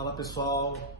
Fala pessoal,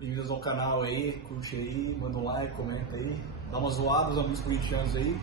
bem-vindos ao canal aí, curte aí, manda um like, comenta aí, dá uma zoada aos amigos corintianos aí,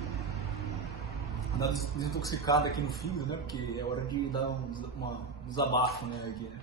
dá uma desintoxicada aqui no fio, né, porque é hora de dar um desabafo, né, aqui, né.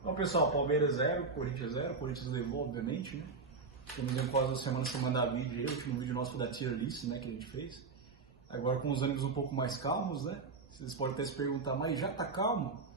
Então pessoal, Palmeiras 0, Corinthians 0, Corinthians levou, obviamente, né, estamos em quase uma semana sem mandar vídeo aí, o último vídeo nosso foi da tier list, né, que a gente fez, agora com os ânimos um pouco mais calmos, né, vocês podem até se perguntar, mas já tá calmo?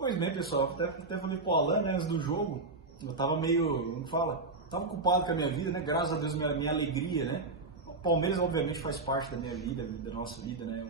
Pois bem, pessoal, até falei pro Alan, né, antes do jogo, eu tava meio, como fala, tava ocupado com a minha vida, né, graças a Deus minha alegria, né, o Palmeiras obviamente faz parte da minha vida, da nossa vida, né,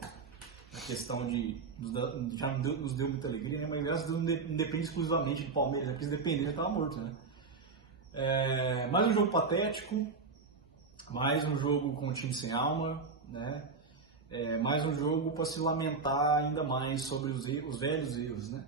a questão de, já nos deu muita alegria, né, mas graças a Deus não depende exclusivamente do Palmeiras, porque se dependesse já tava morto, né. Mais um jogo patético, mais um jogo com um time sem alma, né, mais um jogo para se lamentar ainda mais sobre os velhos erros, né.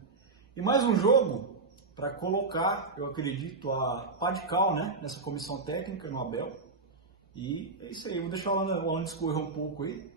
E mais um jogo para colocar, eu acredito, a pá de cal, né, nessa comissão técnica, no Abel. E é isso aí, eu vou deixar o Alan discorrer um pouco aí,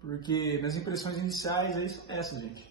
porque minhas impressões iniciais são essas, gente.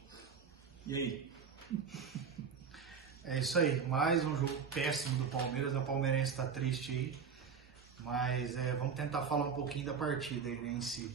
E aí? É isso aí, mais um jogo péssimo do Palmeiras, o palmeirense está triste aí, mas vamos tentar falar um pouquinho da partida aí, né, em si.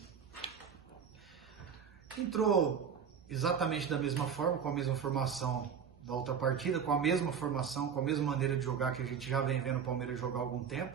Entrou exatamente da mesma forma, com a mesma formação da outra partida, com a mesma formação, com a mesma maneira de jogar que a gente já vem vendo o Palmeiras jogar há algum tempo,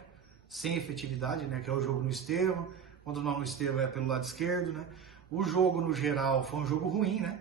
sem efetividade, né, que é o jogo no Estevão, quando não no Estevão é pelo lado esquerdo, né. O jogo no geral foi um jogo ruim, né.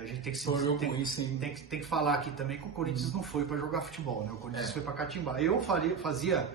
A gente tem que falar aqui também que o Corinthians não foi para jogar futebol, né, o Corinthians foi para catimbar. Eu fazia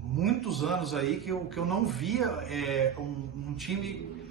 muitos anos aí que eu não via um time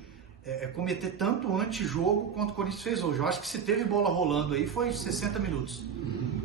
cometer tanto antijogo quanto o Corinthians fez hoje. Eu acho que se teve bola rolando aí foi 60 minutos,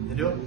entendeu?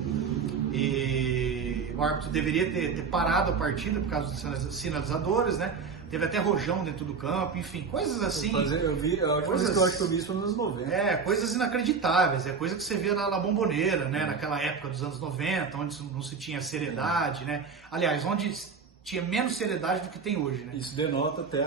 E o árbitro deveria ter parado a partida por causa dos sinalizadores, né? Teve até rojão dentro do campo, enfim, coisas assim. Eu vi, a última vez que eu acho que eu vi isso foi nos anos 90. Coisas inacreditáveis, coisa que você via na Bombonera, né? Naquela época dos anos 90, onde não se tinha seriedade, né? Aliás, onde tinha menos seriedade do que tem hoje, né? Isso denota até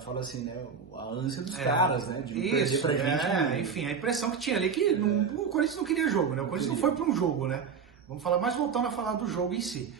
fala assim, né, a ânsia dos caras, né, de perder pra gente. Né? Enfim, a impressão que tinha ali que o Corinthians não queria jogo, né? O Corinthians não foi para um jogo, né? Vamos falar, mas voltando a falar do jogo em si.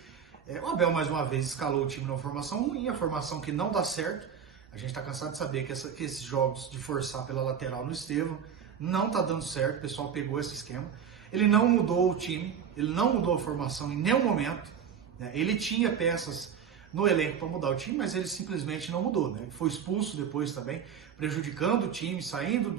O Abel, mais uma vez, escalou o time numa formação ruim, a formação que não dá certo. A gente está cansado de saber que esses jogos de forçar pela lateral no Estevão não tá dando certo, o pessoal pegou esse esquema. Ele não mudou o time, ele não mudou a formação em nenhum momento, né? Ele tinha peças no elenco para mudar o time, mas ele simplesmente não mudou, né? Ele foi expulso depois também, prejudicando o time, saindo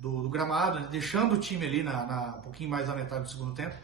do gramado, né? Deixando o time ali um pouquinho mais da metade do segundo tempo.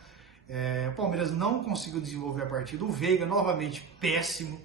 O Palmeiras não conseguiu desenvolver a partida. O Veiga, novamente, péssimo,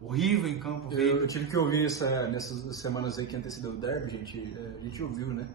horrível em campo. Eu tive que ouvir nessas semanas aí que antecedeu o derby, a gente ouviu, né,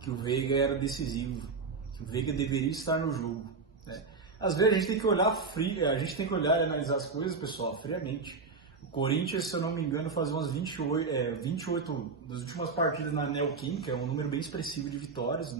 que o Veiga era decisivo, que o Veiga deveria estar no jogo, né? Às vezes a gente tem que olhar a gente tem que olhar e analisar as coisas, pessoal, friamente. O Corinthians, se eu não me engano, faz umas 28 das últimas partidas na Neoquim, que é um número bem expressivo de vitórias.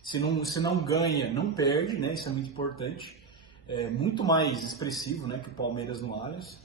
Se não ganha, não perde, né? Isso é muito importante. É muito mais expressivo, né, que o Palmeiras no Allianz.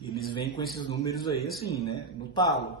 Eles vêm com esses números aí, assim, né, no talo.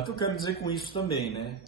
O que eu quero dizer com isso também, né?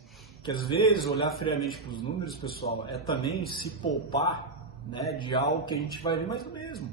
Que às vezes olhar friamente para os números, pessoal, é também se poupar, né, de algo que a gente vai ver mais do mesmo.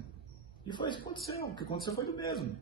E foi isso que aconteceu. O que aconteceu foi do mesmo.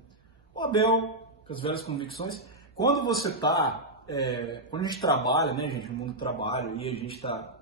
O Abel, com as velhas convicções, quando quando a gente trabalha, né, gente, no mundo do trabalho, e a gente está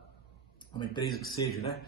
uma empresa que seja, né,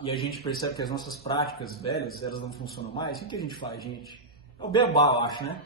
e a gente percebe que as nossas práticas velhas, elas não funcionam mais, o que a gente faz, gente? É o beabá, eu acho, né?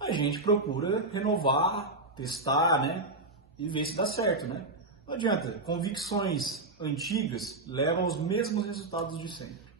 A gente procura renovar, testar, né, e ver se dá certo, né? Não adianta, convicções antigas levam aos mesmos resultados de sempre.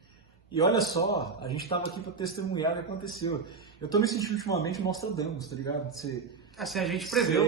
E olha só, a gente estava aqui para testemunhar o que aconteceu. Eu tô me sentindo ultimamente Nostradamus, tá ligado? Assim, a gente previu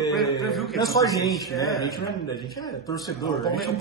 que não é só a gente, né? A gente é torcedor. Acho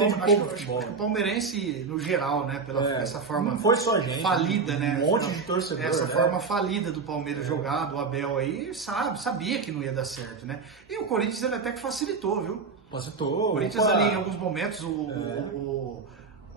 que o palmeirense, no geral, né? Pela essa forma não foi só a gente, falida, né? Um monte de torcedor. Essa forma falida do Palmeiras jogar, do Abel aí, sabia que não ia dar certo, né? E o Corinthians ele até que facilitou, viu? Facilitou. O Corinthians ali, em alguns momentos, o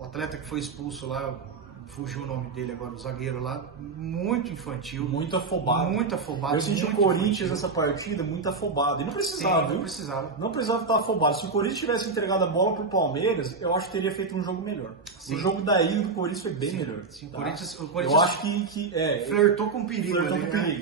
atleta que foi expulso lá, fugiu o nome dele agora, o zagueiro lá, muito infantil. Muito afobado. Muito afobado. Eu senti o Corinthians nessa partida muito afobado. E não precisava, Sim, viu? não precisava. Não precisava estar afobado. Se o Corinthians tivesse entregado a bola pro Palmeiras, eu acho que teria feito um jogo melhor. Sim. O jogo da ida do Corinthians foi bem melhor. Sim, tá? o Corinthians eu acho que flertou com perigo.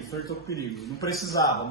Flertou com perigo. Não precisava,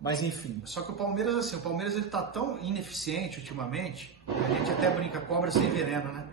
mas enfim. Só que o Palmeiras, assim, ele tá tão ineficiente ultimamente, a gente até brinca cobra sem veneno, né?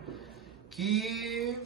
Que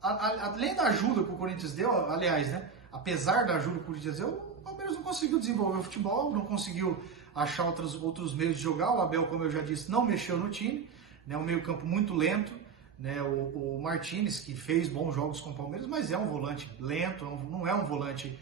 além da ajuda que o Corinthians deu, aliás, né? Apesar da ajuda que o Corinthians deu, o Palmeiras não conseguiu desenvolver o futebol, não conseguiu achar outros meios de jogar. O Abel, como eu já disse, não mexeu no time, né? Um meio-campo muito lento, né? O Martínez, que fez bons jogos com o Palmeiras, mas é um volante lento, não é um volante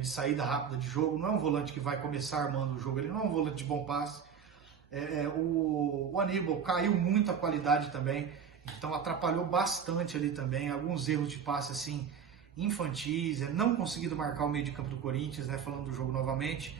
de saída rápida de jogo, não é um volante que vai começar armando o jogo, ele não é um volante de bom passe. O Aníbal caiu muito a qualidade também, então atrapalhou bastante ali também, alguns erros de passe assim infantis, não conseguido marcar o meio de campo do Corinthians, né, falando do jogo novamente.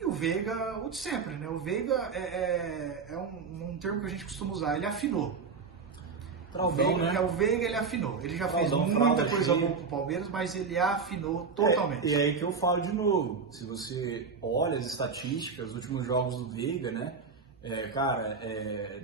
E o Veiga, o de sempre, né? O Veiga é um termo que a gente costuma usar, ele afinou. Traldão, né? O Veiga, ele afinou. Ele já fez Traldão, muita coisa boa pro Palmeiras, mas ele afinou totalmente. E é aí que eu falo de novo. Se você olha as estatísticas dos últimos jogos do Veiga, né?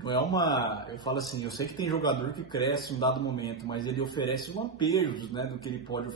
Não é uma... Eu falo assim, eu sei que tem jogador que cresce em um dado momento, mas ele oferece lampejos, né? Do que ele pode...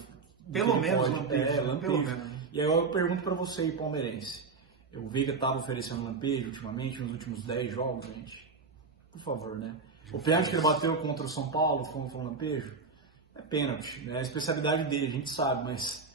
Pelo menos lampejos. Pelo menos. E aí eu pergunto pra você aí, palmeirense. O Veiga estava oferecendo lampejo ultimamente, nos últimos 10 jogos, gente? Por favor, né? O pênalti que ele bateu contra o São Paulo foi um lampejo? É pênalti, né? A especialidade dele, a gente sabe, mas...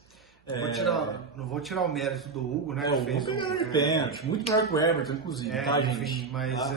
Não vou tirar o mérito do Hugo, né? O Hugo é pênalti, muito melhor que o Everton, inclusive, tá, gente? Enfim, mas tá?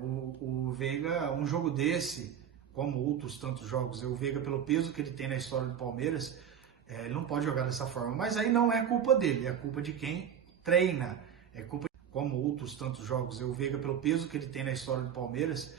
O Veiga, um jogo desse, como outros tantos jogos, o Veiga, pelo peso que ele tem na história do Palmeiras, ele não pode jogar dessa forma. Mas aí não é culpa dele, é culpa de quem treina. Como outros tantos jogos, o Veiga, pelo peso que ele tem na história do Palmeiras,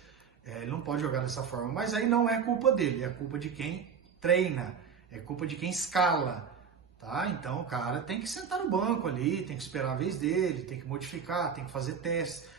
ele não pode jogar dessa forma. Mas aí não é culpa dele, é culpa de quem treina, é culpa de quem escala. Tá? Então o cara tem que sentar no banco ali, tem que esperar a vez dele, tem que modificar, tem que fazer testes.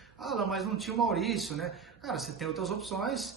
Mas não tinha o Maurício, né? Cara, você tem outras opções.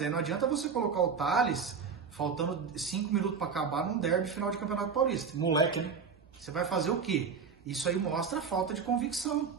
Aí não adianta você colocar o Thales faltando 5 minutos para acabar num derby final de Campeonato Paulista. Moleque, né? Você vai fazer o quê? Isso aí mostra a falta de convicção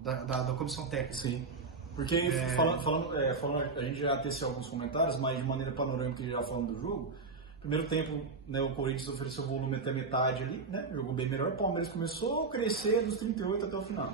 da comissão técnica. Sim. Porque falando, a gente já teceu alguns comentários, mas de maneira panorâmica, já falando do jogo. Primeiro tempo, né, o Corinthians ofereceu volume até metade ali, né, jogou bem melhor. O Palmeiras começou a crescer dos 38 até o final.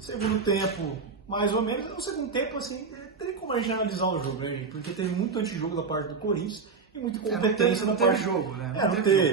Segundo tempo, mais ou menos. No segundo tempo, assim, tem como a gente analisar o jogo, né, gente? Porque teve muito antijogo da parte do Corinthians e muita incompetência da parte... Não teve jogo, né?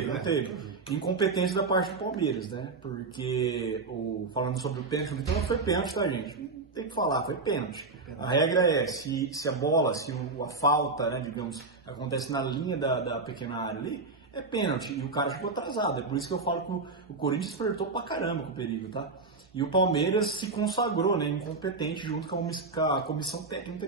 Não teve. Incompetência da parte do Palmeiras, né? Porque, falando sobre o pênalti, então não foi pênalti, tá, gente? Não tem que falar, foi pênalti. A regra é, se a bola, a falta, né, digamos, acontece na linha da pequena área ali, é pênalti. E o cara ficou atrasado. É por isso que eu falo que o Corinthians flertou pra caramba com o perigo, tá? E o Palmeiras se consagrou, né, incompetente junto com a comissão técnica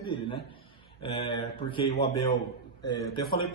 dele, né? Porque o Abel... até falei,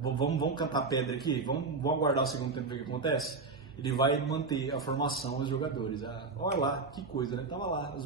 vamos cantar pedra aqui, vamos aguardar o segundo tempo ver o que acontece. Ele vai manter a formação dos jogadores. Olha lá, que coisa, né? Tava lá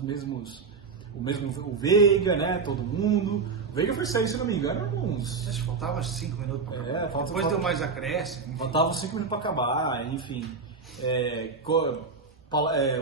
o Veiga, né? Todo mundo. O Veiga foi sair, se não me engano, uns... Acho que faltava 5 minutos para acabar. Depois deu mais acréscimo. Faltavam 5 minutos para acabar, enfim.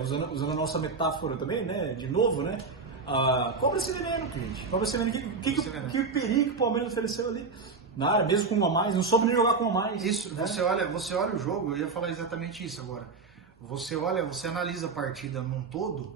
Usando a nossa metáfora também, né? De novo, né? Cobra esse veneno, gente. Cobra esse veneno. Que perigo que o Palmeiras ofereceu ali na área, mesmo com uma a mais, não soube nem jogar com uma a mais. Isso, né? Você olha o jogo, eu ia falar exatamente isso agora. Você analisa a partida num todo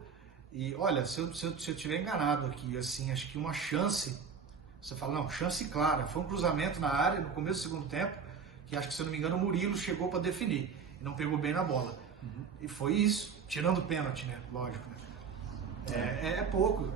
e olha, se eu tiver enganado aqui, assim, acho que uma chance, você fala, não, chance clara, foi um cruzamento na área no começo do segundo tempo, que acho que, se eu não me engano, o Murilo chegou para definir e não pegou bem na bola. E foi isso, tirando o pênalti, né? Lógico, né? É pouco.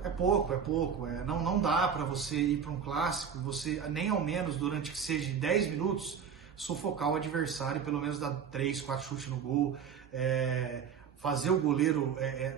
Não dá para você ir para um clássico, você nem ao menos durante que seja 10 minutos sufocar o adversário, pelo menos dar 3, 4 chutes no gol, fazer o goleiro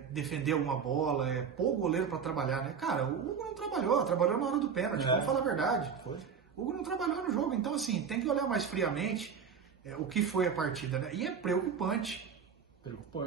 defender alguma bola, pôr o goleiro para trabalhar, né? Cara, o Hugo não trabalhou na hora do pênalti, vamos falar a verdade. O Hugo não trabalhou no jogo, então assim, tem que olhar mais friamente o que foi a partida, né? E é preocupante.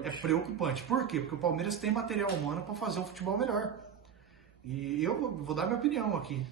É preocupante. Por quê? Porque o Palmeiras tem material humano para fazer um futebol melhor. E eu vou dar minha opinião aqui.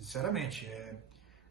Sinceramente,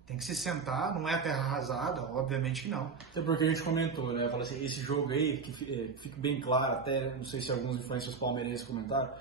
tem que se sentar, não é terra arrasada, obviamente que não. Até porque a gente comentou, né? Fala assim, esse jogo aí, que fique bem claro, até não sei se alguns influencers palmeirenses comentaram,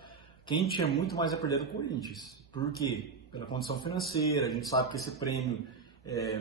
quem tinha muito mais a perder do Corinthians. Por quê? Pela condição financeira, a gente sabe que esse prêmio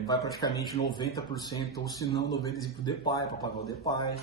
vai praticamente 90%, ou se não 95% pro Depay, para pagar o Depay,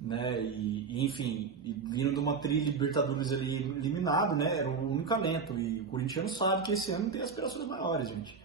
né? E enfim, vindo de uma Libertadores ali eliminado, né? Era o único alento, e o corintiano sabe que esse ano tem aspirações maiores, gente.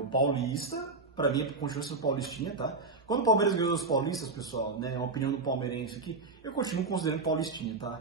O Paulista, para mim, continua sendo paulistinha, tá? Quando o Palmeiras ganhou os paulistas, pessoal, né, é uma opinião do palmeirense aqui, eu continuo considerando paulistinha, tá?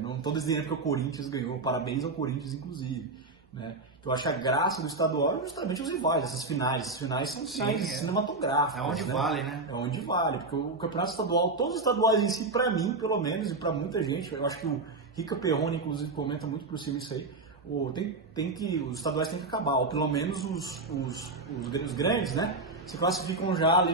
Não estou desdenhando porque o Corinthians ganhou, parabéns ao Corinthians, inclusive, né? Eu acho a graça do estadual é justamente os rivais, essas finais. As finais são finais cinematográficas. É onde vale, né? É onde vale, porque o campeonato estadual, todos os estaduais em si, para mim, pelo menos, e para muita gente, eu acho que o Rica Perrone, inclusive, comenta muito por cima isso aí, os estaduais têm que acabar, ou pelo menos os grandes, né, se classificam já ali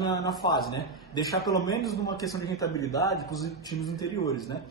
na fase, né, deixar pelo menos numa questão de rentabilidade para os times interiores, né,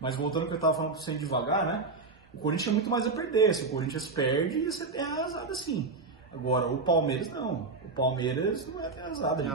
mas voltando ao que eu estava falando sem devagar, né, o Corinthians é muito mais a perder, se o Corinthians perde, você tem arrasado assim. Agora, o Palmeiras não, o Palmeiras não é arrasado, gente.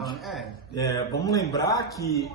Vamos lembrar que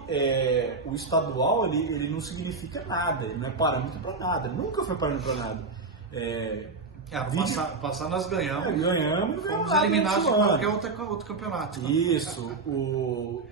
o estadual ele não significa nada, ele não é parâmetro para nada, nunca foi parâmetro para nada. Passar nós ganhamos. Ganhamos, fomos eliminados de qualquer outro campeonato. Isso, o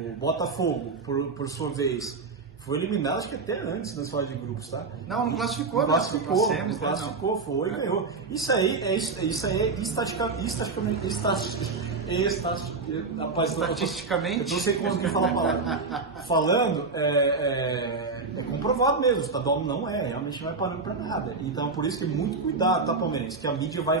Botafogo, por sua vez, foi eliminado, acho que até antes das fases de grupos, tá? Não classificou, classificou, foi e ganhou. Isso aí é estatisticamente. Eu não sei como falar a palavra. Falando, é comprovado mesmo, o estadual realmente não é parando para nada. Então, por isso que muito cuidado, tá, palmeirense? Que a mídia vai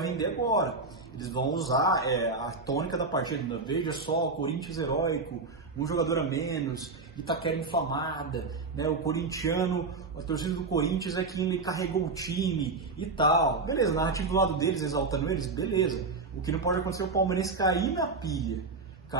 vender agora. Eles vão usar a tônica da partida. Veja só, Corinthians heróico, um jogador a menos, Itaquera inflamada, né? O corintiano, a torcida do Corinthians é quem carregou o time e tal. Beleza, narrativa do lado deles, exaltando eles, beleza. O que não pode acontecer é o palmeirense cair na pilha. Já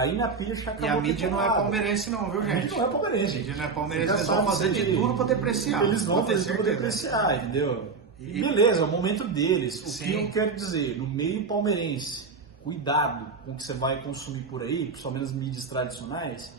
acabou. E a mídia não é palmeirense não, viu, gente? A mídia não é palmeirense. A mídia não é palmeirense, eles vão fazer de tudo para depreciar. Eles vão fazer de tudo para depreciar, entendeu? E beleza, é o momento deles. O que eu quero dizer, no meio palmeirense, cuidado com o que você vai consumir por aí, principalmente nas mídias tradicionais,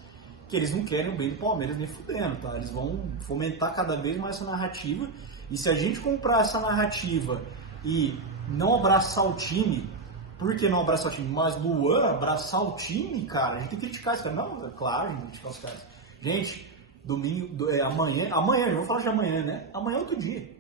que eles não querem o bem do Palmeiras nem fudendo, tá? Eles vão fomentar cada vez mais essa narrativa, e se a gente comprar essa narrativa e não abraçar o time, por que não abraçar o time? Mas Luan, abraçar o time, cara, a gente tem que criticar esse cara. Não, é claro, a gente tem que criticar os caras. Gente, domingo, amanhã, eu vou falar de amanhã, né? Amanhã é outro dia.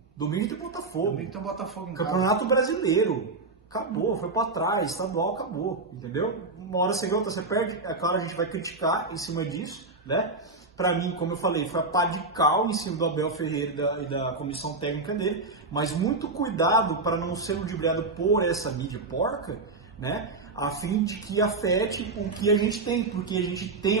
Domingo tem Botafogo. Domingo tem Botafogo em casa. Campeonato Brasileiro. Acabou, foi pra trás, estadual acabou, entendeu? Uma hora você ganha, outra você perde, é claro, a gente vai criticar em cima disso, né? Pra mim, como eu falei, foi a pá de cal em cima do Abel Ferreira e da comissão técnica dele, mas muito cuidado para não ser ludibriado por essa mídia porca, né? A fim de que afete o que a gente tem, porque a gente tem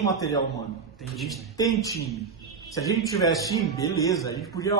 material humano, a gente tem time. Se a gente tivesse time, beleza, a gente podia,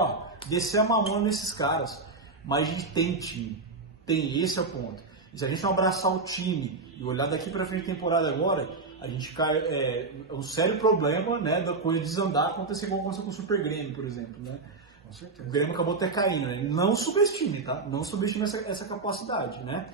descer a mamona nesses caras, mas a gente tem time. Esse é o ponto. E se a gente não abraçar o time e olhar daqui para frente da temporada agora, a gente cai. É um sério problema, né, da coisa desandar, acontecer igual aconteceu com o Super Grêmio, por exemplo, né? Com certeza. O Grêmio acabou até caindo, né? Não subestime, tá? Não subestime essa capacidade, né?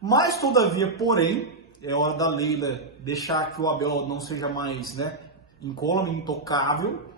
Mas, todavia, porém, é hora da Leila deixar que o Abel não seja mais, né, incólume, intocável,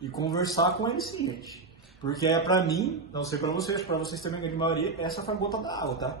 e conversar com ele sim, gente. Porque pra mim, não sei pra vocês também, a grande maioria, essa foi a gota da água, tá?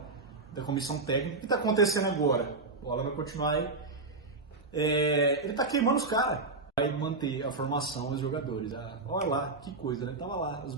Da comissão técnica. O que tá acontecendo agora? O Alan vai continuar aí. Ele tá queimando os caras. Vai manter a formação dos jogadores. Olha lá, que coisa, né? Tava lá o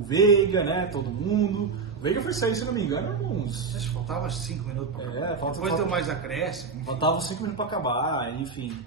Veiga, né? Todo mundo. O Veiga foi sair, se não me engano, uns... Acho que faltava 5 minutos pra acabar. Depois deu mais acréscimo. Faltavam 5 minutos pra acabar, enfim.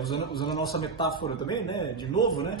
Usando a nossa metáfora também, né? De novo, né?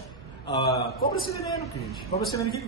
Cobra esse veneno, gente. Cobra esse veneno.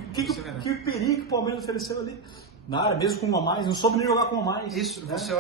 Que perigo que o Palmeiras ofereceu ali na área, mesmo com uma a mais. Não soube nem jogar com uma a mais. Isso, né? Você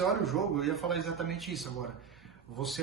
olha o jogo, eu ia falar exatamente isso agora. Você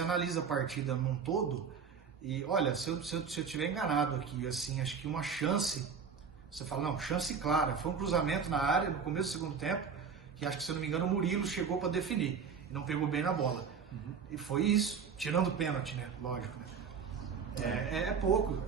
analisa a partida num todo e, olha, se eu tiver enganado aqui, assim, acho que uma chance, você fala, não, chance clara. Foi um cruzamento na área no começo do segundo tempo, que acho que, se eu não me engano, o Murilo chegou para definir e não pegou bem na bola. E foi isso, tirando o pênalti, né? Lógico, né? É pouco.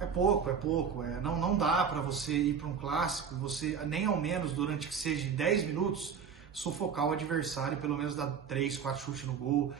Não dá para você ir para um clássico, você nem ao menos durante que seja 10 minutos, sufocar o adversário, pelo menos dar 3, 4 chutes no gol,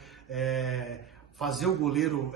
fazer o goleiro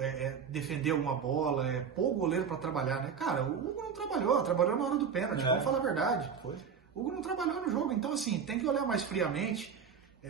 defender alguma bola, pôr o goleiro para trabalhar, né? Cara, o Hugo não trabalhou na hora do pênalti, vamos falar a verdade. Foi. O Hugo não trabalhou no jogo, então assim, tem que olhar mais friamente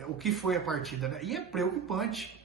o que foi a partida, né? E é preocupante.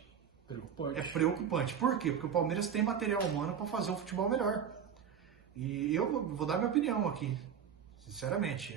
É preocupante. Por quê? Porque o Palmeiras tem material humano para fazer um futebol melhor. E eu vou dar minha opinião aqui, sinceramente.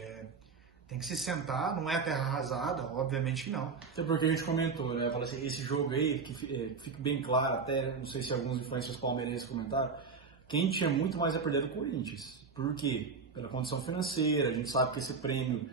Tem que se sentar, não é terra arrasada, obviamente que não. Até porque a gente comentou, né? Fala assim, esse jogo aí, que fique bem claro, até não sei se alguns influencers palmeirenses comentaram, quem tinha muito mais a perder era o Corinthians. Por quê? Pela condição financeira, a gente sabe que esse prêmio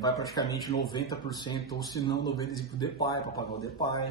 vai praticamente 90%, ou se não 95% pro Depay, para pagar o Depay.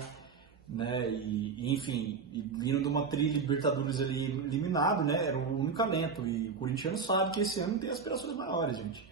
Né? Enfim, vindo de uma Libertadores ali eliminado, né? Era o único alento, e o corintiano sabe que esse ano tem aspirações maiores, gente.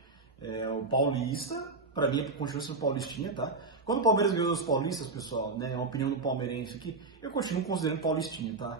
O paulista, para mim, continua sendo paulistinha, tá? Quando o Palmeiras ganhou os paulistas, pessoal, né? É uma opinião do palmeirense aqui, eu continuo considerando paulistinha, tá?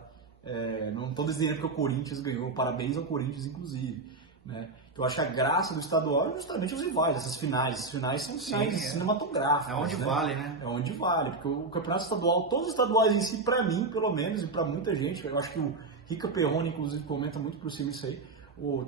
Não estou dizendo que o Corinthians ganhou, parabéns ao Corinthians, inclusive, né? Eu acho que a graça do estadual é justamente os rivais, essas finais. As finais são finais cinematográficas. É onde vale, né? É onde vale, porque o campeonato estadual, todos os estaduais em si, pra mim, pelo menos, e pra muita gente, eu acho que o Rica Perrone, inclusive, comenta muito por cima isso aí, os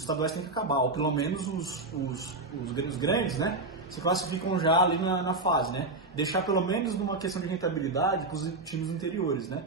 estaduais têm que acabar, ou pelo menos os grandes, né, se classificam já ali na fase, né? Deixar pelo menos numa questão de rentabilidade para os times anteriores, né?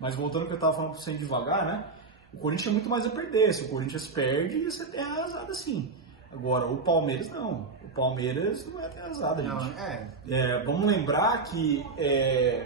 Mas voltando ao que eu estava falando, sem devagar, né? O Corinthians tem muito mais a perder. Se o Corinthians perde, você tem arrasada sim. Agora, o Palmeiras não. O Palmeiras não é arrasada, gente. Vamos lembrar que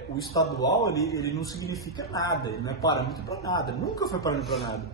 o estadual ele não significa nada. Ele não é parâmetro para nada. Nunca foi parâmetro para nada.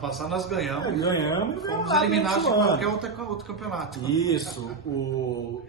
Passar nós ganhamos. Ganhamos e fomos eliminados de qualquer outro campeonato. Isso. O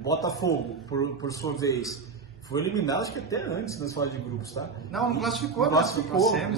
Botafogo, por sua vez, foi eliminado, acho que até antes nas fases de grupos, tá? Não classificou, não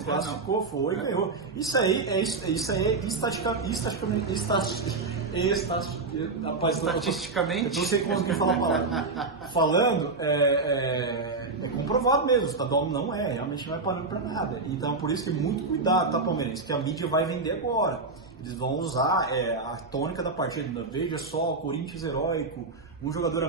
classificou, foi e ganhou. Isso aí é estatisticamente. Eu não sei conseguir falar a palavra. Falando, é comprovado mesmo, o estadual realmente não é parando para nada. Então, por isso, tem muito cuidado, tá, palmeirense? Que a mídia vai vender agora. Eles vão usar a tônica da partida. Veja só, Corinthians heróico, um jogador a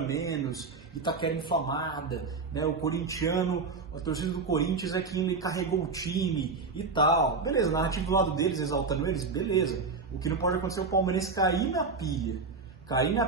menos, Itaquera inflamada, né? O corintiano, a torcida do Corinthians é quem carregou o time e tal. Beleza, narrativa do lado deles, exaltando eles, beleza. O que não pode acontecer é o palmeirense cair na pilha. E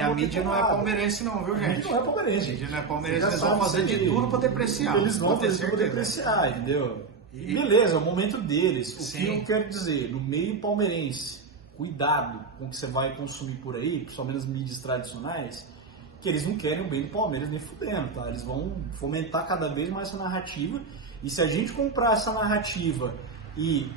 a mídia não é palmeirense não, viu, gente? A mídia não é palmeirense. A mídia não é palmeirense, eles vão fazer de tudo para depreciar. Eles vão fazer para depreciar, entendeu? E beleza, é o momento deles. O que eu quero dizer, no meio palmeirense, cuidado com o que você vai consumir por aí, principalmente nas mídias tradicionais, que eles não querem o bem do Palmeiras nem fudendo, tá? Eles vão fomentar cada vez mais essa narrativa, e se a gente comprar essa narrativa e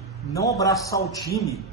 não abraçar o time,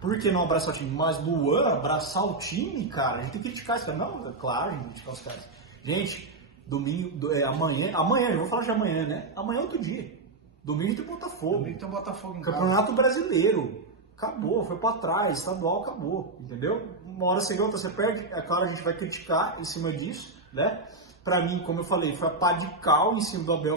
por que não abraçar o time? Mas Luan, abraçar o time, cara, a gente tem que criticar esse cara. Não, claro, a gente tem que criticar os caras. Gente, domingo, amanhã, eu vou falar de amanhã, né? Amanhã é outro dia. Domingo tem Botafogo. Domingo tem Botafogo em casa. Campeonato Brasileiro. Acabou, foi pra trás, estadual acabou, entendeu? Uma hora sem outra você perde, é claro, a gente vai criticar em cima disso, né? Pra mim, como eu falei, foi a pá de cal em cima do Abel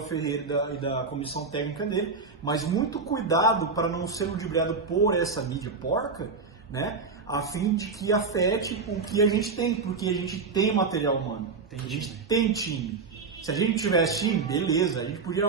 Ferreira e da comissão técnica dele, mas muito cuidado para não ser ludibriado por essa mídia porca, né? A fim de que afete o que a gente tem, porque a gente tem material humano, a gente tem time. Se a gente tivesse time, beleza, a gente podia,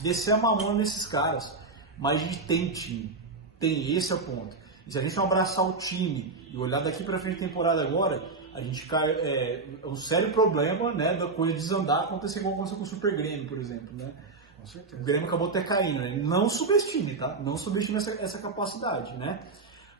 descer a mamona nesses caras, mas a gente tem time. Esse é o ponto. E se a gente não abraçar o time e olhar daqui para frente da temporada agora, a gente cai. É um sério problema, né, da coisa desandar, acontecer igual aconteceu com o Super Grêmio, por exemplo, né? Com certeza. O Grêmio acabou até caindo, né? Não subestime, tá? Não subestime essa capacidade, né?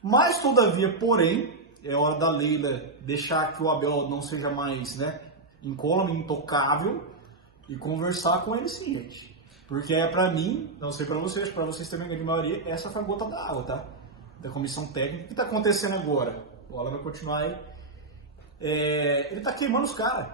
Mas, todavia, porém, é hora da Leila deixar que o Abel não seja mais, né, incólume, intocável, e conversar com ele sim, gente. Porque pra mim, não sei pra vocês também, a grande maioria, essa foi a gota da água, tá? Da comissão técnica. O que tá acontecendo agora? O Alan vai continuar aí. Ele tá queimando os caras.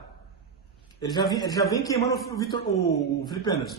Ele já vem queimando o Felipe Anderson.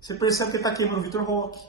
Você percebe que ele tá queimando o Vitor Roque.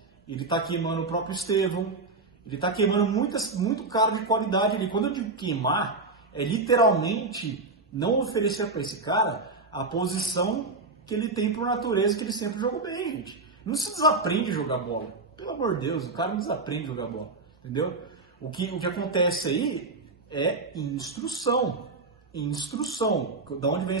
Ele tá queimando o próprio Estevão. Ele tá queimando muito cara de qualidade ali. Quando eu digo queimar, é literalmente não oferecer pra esse cara a posição que ele tem por natureza, que ele sempre jogou bem, gente. Não se desaprende a jogar bola. Pelo amor de Deus, o cara não desaprende a jogar bola. Entendeu? O que acontece aí é instrução. Instrução. Da onde vem a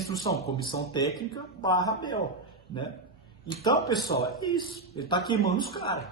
instrução? Comissão técnica / Abel, né? Então, pessoal, é isso. Ele tá queimando os caras.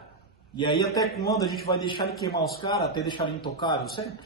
E aí até quando a gente vai deixar ele queimar os caras, até deixar ele intocável sempre?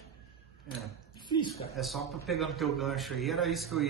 Difícil, cara. É só pegando teu gancho aí, era isso que eu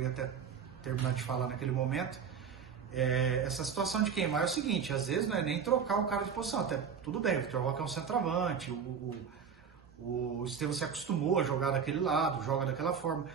ia até terminar de falar naquele momento. Essa situação de queimar é o seguinte, às vezes não é nem trocar o cara de posição, até tudo bem, o Vitor Roque é um centroavante, o Estevão se acostumou a jogar daquele lado, joga daquela forma.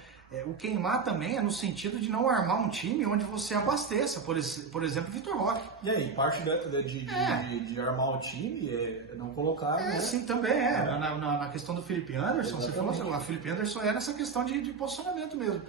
O queimar também é no sentido de não armar um time onde você abasteça, por exemplo, o Vitor Roque. E aí, parte de armar o time é não colocar... né? Sim, também é. Na questão do Felipe Anderson, você falou assim, a Felipe Anderson é nessa questão de posicionamento mesmo.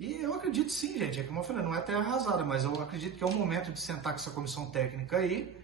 E eu acredito sim, gente, como eu falei, não é terra arrasada, mas eu acredito que é o momento de sentar com essa comissão técnica aí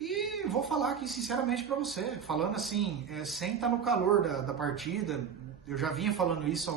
e vou falar aqui sinceramente para você, falando assim, sem estar no calor da partida, eu já vinha falando isso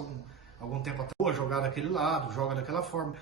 há algum tempo atrás, jogar daquele lado, joga daquela forma.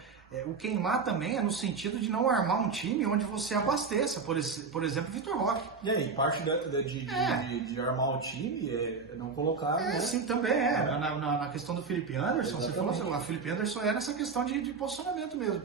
O queimar também é no sentido de não armar um time onde você abasteça, por exemplo, o Vitor Roque. E aí, parte de armar o time é não colocar... né? Sim, também é. Na questão do Felipe Anderson, você falou assim, a Felipe Anderson é nessa questão de posicionamento mesmo.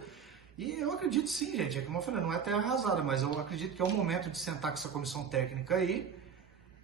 E eu acredito sim, gente, como eu falei, não é terra arrasada, mas eu acredito que é o momento de sentar com essa comissão técnica aí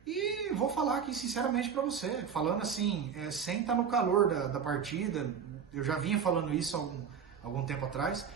e vou falar aqui sinceramente para você, falando assim, sem estar no calor da partida, eu já vinha falando isso há algum tempo atrás,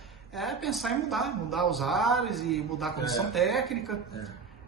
pensar em mudar os ares e mudar a comissão técnica.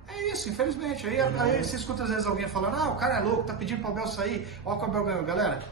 É isso, infelizmente. Aí você escuta às vezes alguém falando, o cara é louco, tá pedindo para o Abel sair, olha o que o Abel ganhou. Galera,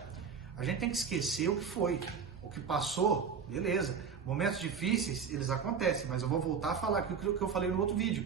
a gente tem que esquecer o que foi, o que passou, beleza. Momentos difíceis, eles acontecem, mas eu vou voltar a falar aqui o que eu falei no outro vídeo.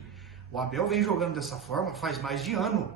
O Abel vem jogando dessa forma faz mais de ano.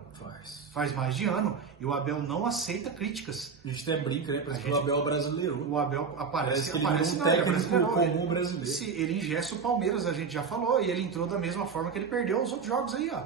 Faz mais de ano. E o Abel não aceita críticas. A gente até brinca, né? Parece que o Abel é brasileiro. O Abel aparece ele é um técnico comum brasileiro. Se ele ingessa o Palmeiras, a gente já falou, e ele entrou da mesma forma que ele perdeu os outros jogos aí, ó.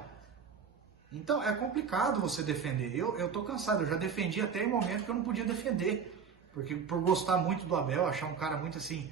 Então é complicado você defender. Eu tô cansado, eu já defendi até em momento que eu não podia defender. Porque por gostar muito do Abel, achar um cara muito assim,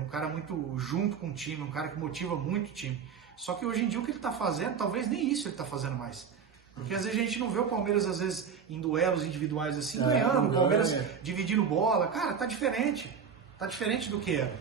um cara muito junto com o time, um cara que motiva muito o time. Só que hoje em dia o que ele está fazendo, talvez nem isso ele está fazendo mais. Porque às vezes a gente não vê o Palmeiras, às vezes, em duelos individuais assim, ganhando, o Palmeiras dividindo bola. Cara, tá diferente. Tá diferente do que era.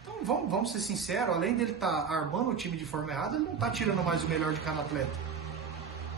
Então vamos ser sinceros, além dele estar armando o time de forma errada, ele não está tirando mais o melhor de cada atleta.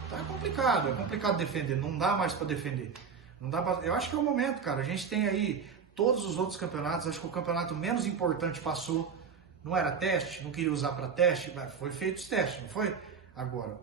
Então é complicado defender, não dá mais para defender. Não dá pra... Eu acho que é o momento, cara. A gente tem aí todos os outros campeonatos, acho que o campeonato menos importante passou. Não era teste, não queria usar para teste, mas foi feito os testes, não foi? Agora,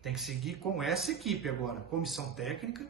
tem que seguir com essa equipe agora, comissão técnica.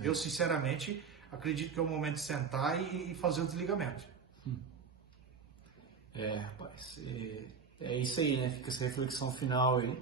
Eu, sinceramente, acredito que é o momento de sentar e fazer o desligamento. Rapaz, é isso aí, né? Fica essa reflexão final aí,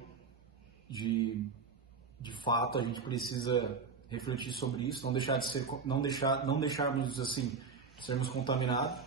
de fato a gente precisa refletir sobre isso, não deixarmos assim, sermos contaminados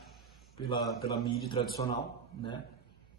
pela mídia tradicional, né?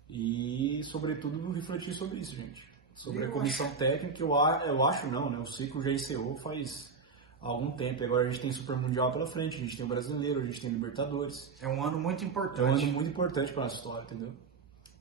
E, sobretudo, refletir sobre isso, gente. Sobre a comissão técnica, eu acho não, né? O ciclo já encerrou faz algum tempo. Agora a gente tem Super Mundial pela frente, a gente tem o Brasileiro, a gente tem Libertadores. É um ano muito importante. É um ano muito importante para a nossa história, entendeu?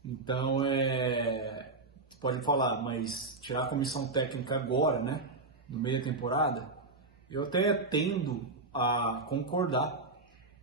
Então, você pode falar, mas tirar a comissão técnica agora, né? No meio da temporada, eu até tendo a concordar.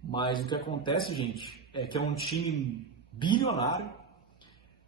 Mas o que acontece, gente, é que é um time bilionário,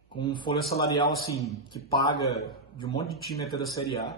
com folha salarial assim, que paga de um monte de time até da Série A,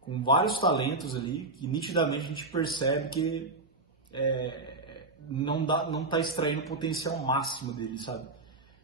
com vários talentos ali, que nitidamente a gente percebe que não está extraindo o potencial máximo dele, sabe?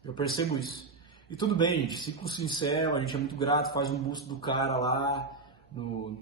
Eu percebo isso. E tudo bem, gente, ciclo sincero, a gente é muito grato, faz um busto do cara lá no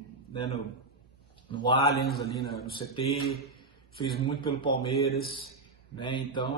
Allianz, ali no CT, fez muito pelo Palmeiras, né? Então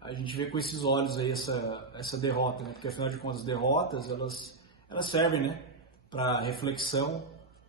a gente vê com esses olhos aí essa derrota, né? Porque afinal de contas as derrotas elas servem, né, para reflexão,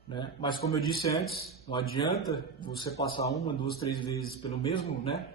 né? Mas como eu disse antes, não adianta você passar 1, 2, 3 vezes pelo mesmo, né?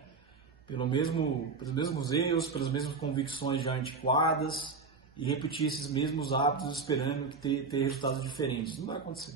Pelos mesmos erros, pelas mesmas convicções já antiquadas e repetir esses mesmos hábitos esperando ter resultados diferentes. Não vai acontecer.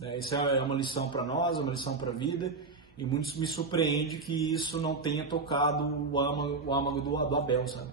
Essa é uma lição para nós, uma lição para a vida. E muitos me surpreende que isso não tenha tocado o âmago do Abel, sabe?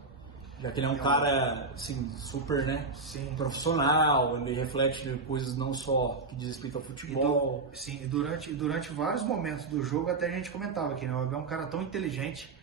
Já que ele é um cara, assim, super, né, Sim. profissional, ele reflete coisas não só que diz respeito ao futebol. Sim, e durante vários momentos do jogo até a gente comentava que, né, o Abel é um cara tão inteligente,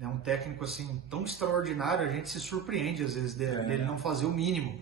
né, um técnico assim tão extraordinário, a gente se surpreende às vezes dele não fazer o mínimo,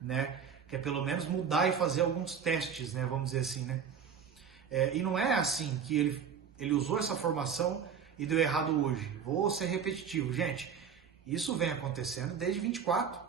né, que é pelo menos mudar e fazer alguns testes, né, vamos dizer assim, né. E não é assim que ele usou essa formação e deu errado hoje. Vou ser repetitivo, gente. Isso vem acontecendo desde 24.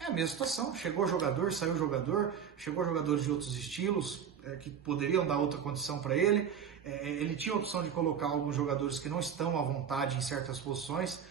É a mesma situação. Chegou jogador, saiu jogador, chegou jogadores de outros estilos que poderiam dar outra condição para ele. Ele tinha a opção de colocar alguns jogadores que não estão à vontade em certas posições.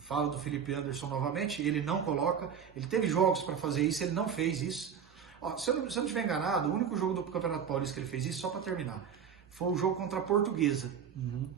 Falo do Felipe Anderson novamente, ele não coloca. Ele teve jogos para fazer isso, ele não fez isso. Ó, se eu não estiver enganado, o único jogo do Campeonato Paulista que ele fez isso, só para terminar, foi o jogo contra a Portuguesa.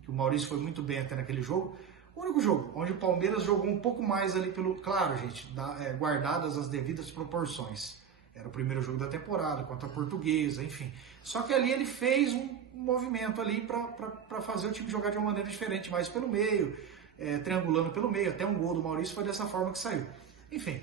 Que o Maurício foi muito bem até naquele jogo. O único jogo onde o Palmeiras jogou um pouco mais ali pelo... Claro, gente, guardadas as devidas proporções. Era o primeiro jogo da temporada, contra a Portuguesa, enfim. Só que ali ele fez um movimento ali para fazer o time jogar de uma maneira diferente, mais pelo meio, triangulando pelo meio. Até um gol do Maurício foi dessa forma que saiu. Enfim,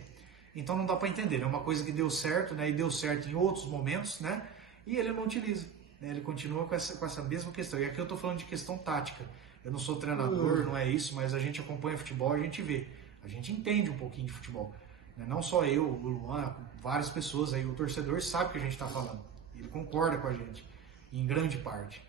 então não dá para entender. É uma coisa que deu certo, né? E deu certo em outros momentos, né? E ele não utiliza. Né? Ele continua com essa mesma questão. E aqui eu estou falando de questão tática. Eu não sou treinador, não é isso, mas a gente acompanha futebol, a gente vê. A gente entende um pouquinho de futebol. Né? Não só eu, o Luan, várias pessoas aí, o torcedor sabe o que a gente está falando. Ele concorda com a gente, em grande parte.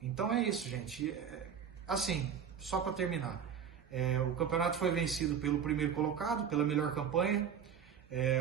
Então é isso, gente. Assim, só para terminar. O campeonato foi vencido pelo primeiro colocado, pela melhor campanha.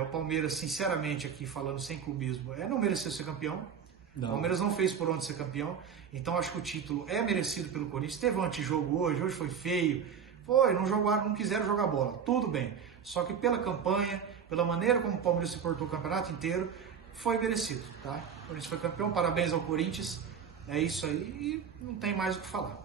O Palmeiras, sinceramente, aqui falando sem clubismo, não mereceu ser campeão. Não. O Palmeiras não fez por onde ser campeão, então acho que o título é merecido pelo Corinthians. Teve um antijogo hoje foi feio, não jogaram, não quiseram jogar bola, tudo bem. Só que pela campanha, pela maneira como o Palmeiras se portou o campeonato inteiro, foi merecido, tá? O Corinthians foi campeão, parabéns ao Corinthians, é isso aí e não tem mais o que falar.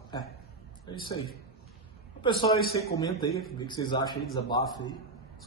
É isso aí. O pessoal aí, você comenta aí, o que vocês acham aí, desabafa aí.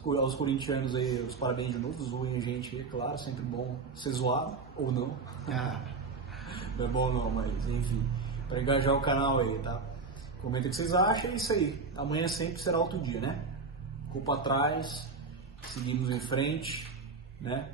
Aos corintianos aí, os parabéns de novo, zoem a gente aí, claro, sempre bom ser zoado, ou não. Não é bom não, mas enfim, para engajar o canal aí, tá? Comenta o que vocês acham, é isso aí. Amanhã sempre será outro dia, né? Culpa atrás, seguimos em frente, né?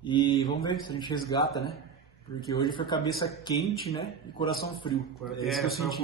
E vamos ver se a gente resgata, né? Porque hoje foi cabeça quente, né? E coração frio. É isso que eu senti,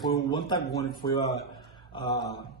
foi o antagônico, foi a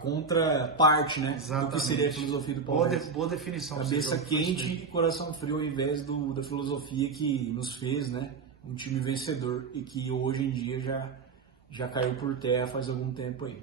contraparte, né? Exatamente. Do que seria a filosofia do Palmeiras. Boa definição. Cabeça quente e coração frio ao invés da filosofia que nos fez, né? Um time vencedor e que hoje em dia já caiu por terra faz algum tempo aí.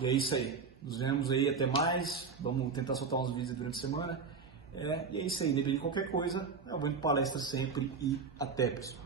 E é isso aí. Nos vemos aí, até mais. Vamos tentar soltar uns vídeos durante a semana. E é isso aí. Depende de qualquer coisa, eu vou em palestra sempre e até, pessoal.